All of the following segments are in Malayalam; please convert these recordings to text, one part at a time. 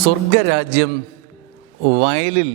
സ്വർഗരാജ്യം വയലിൽ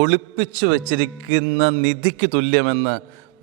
ഒളിപ്പിച്ചു വച്ചിരിക്കുന്ന നിധിക്ക് തുല്യമെന്ന്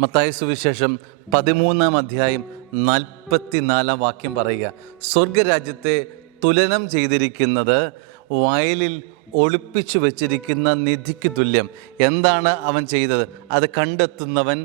മത്തായി സുവിശേഷം 13-ാം അധ്യായം 44-ാം വാക്യം പറയുക. സ്വർഗരാജ്യത്തെ തുലനം ചെയ്തിരിക്കുന്നത് വയലിൽ ഒളിപ്പിച്ചു വച്ചിരിക്കുന്ന നിധിക്ക് തുല്യം. എന്താണ് അവൻ ചെയ്തത്? അത് കണ്ടെത്തുന്നവൻ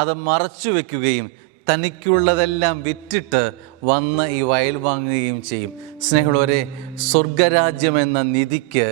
അത് മറച്ചു വയ്ക്കുകയും തനിക്കുള്ളതെല്ലാം വിറ്റിട്ട് വന്ന് ഈ വയൽ വാങ്ങുകയും ചെയ്യും. സ്നേഹമുള്ളവരെ, സ്വർഗരാജ്യം എന്ന നിധിക്ക്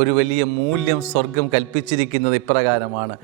ഒരു വലിയ മൂല്യം സ്വർഗം കൽപ്പിച്ചിരിക്കുന്നത് ഇപ്രകാരമാണ്.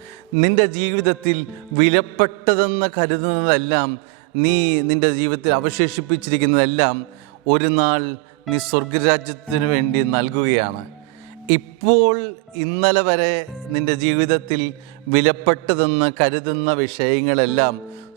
നിൻ്റെ ജീവിതത്തിൽ വിലപ്പെട്ടതെന്ന് കരുതുന്നതെല്ലാം, നിൻ്റെ ജീവിതത്തിൽ അവശേഷിപ്പിച്ചിരിക്കുന്നതെല്ലാം ഒരു നാൾ നീ സ്വർഗരാജ്യത്തിന് വേണ്ടി നൽകുകയാണ്. ഇപ്പോൾ ഇന്നലെ വരെ നിൻ്റെ ജീവിതത്തിൽ വിലപ്പെട്ടതെന്ന് കരുതുന്ന വിഷയങ്ങളെല്ലാം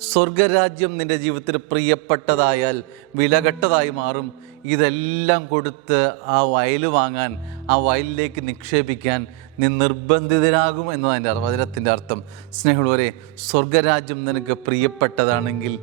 സ്വർഗരാജ്യം നിൻ്റെ ജീവിതത്തിൽ പ്രിയപ്പെട്ടതായാൽ വിലകെട്ടതായി മാറും. ഇതെല്ലാം കൊടുത്ത് ആ വയൽ വാങ്ങാൻ, ആ വയലിലേക്ക് നിക്ഷേപിക്കാൻ നീ നിർബന്ധിതനാകും എന്നതിൻ്റെ വചനത്തിൻ്റെ അർത്ഥം. സ്നേഹമുള്ളവരെ, സ്വർഗരാജ്യം നിനക്ക് പ്രിയപ്പെട്ടതാണെങ്കിൽ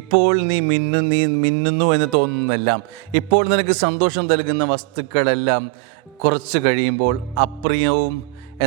ഇപ്പോൾ നീ മിന്നുന്നു എന്ന് തോന്നുന്നതെല്ലാം, ഇപ്പോൾ നിനക്ക് സന്തോഷം നൽകുന്ന വസ്തുക്കളെല്ലാം കുറച്ച് കഴിയുമ്പോൾ അപ്രിയവും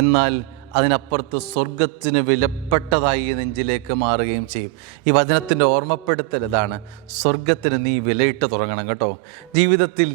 എന്നാൽ അതിനപ്പുറത്ത് സ്വർഗത്തിന് വിലപ്പെട്ടതായി നെഞ്ചിലേക്ക് മാറുകയും ചെയ്യും. ഈ വചനത്തിൻ്റെ ഓർമ്മപ്പെടുത്തൽ ഇതാണ്. സ്വർഗത്തിന് നീ വിലയിട്ട് തുടങ്ങണം കേട്ടോ. ജീവിതത്തിൽ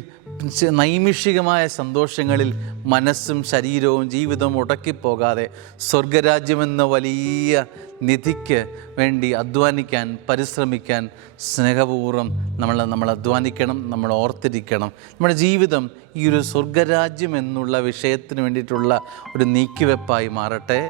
നൈമിഷികമായ സന്തോഷങ്ങളിൽ മനസ്സും ശരീരവും ജീവിതവും ഉടക്കിപ്പോകാതെ സ്വർഗരാജ്യമെന്ന വലിയ നിധിക്ക് വേണ്ടി അധ്വാനിക്കാൻ, പരിശ്രമിക്കാൻ സ്നേഹപൂർവ്വം നമ്മൾ അധ്വാനിക്കണം, നമ്മൾ ഓർത്തിരിക്കണം. നമ്മുടെ ജീവിതം ഈ ഒരു സ്വർഗരാജ്യം എന്നുള്ള വിഷയത്തിന് വേണ്ടിയിട്ടുള്ള ഒരു നീക്കിവെപ്പായി മാറട്ടെ.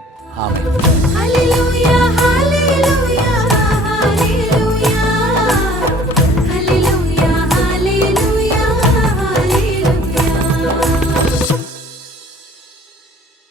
ആമേൻ.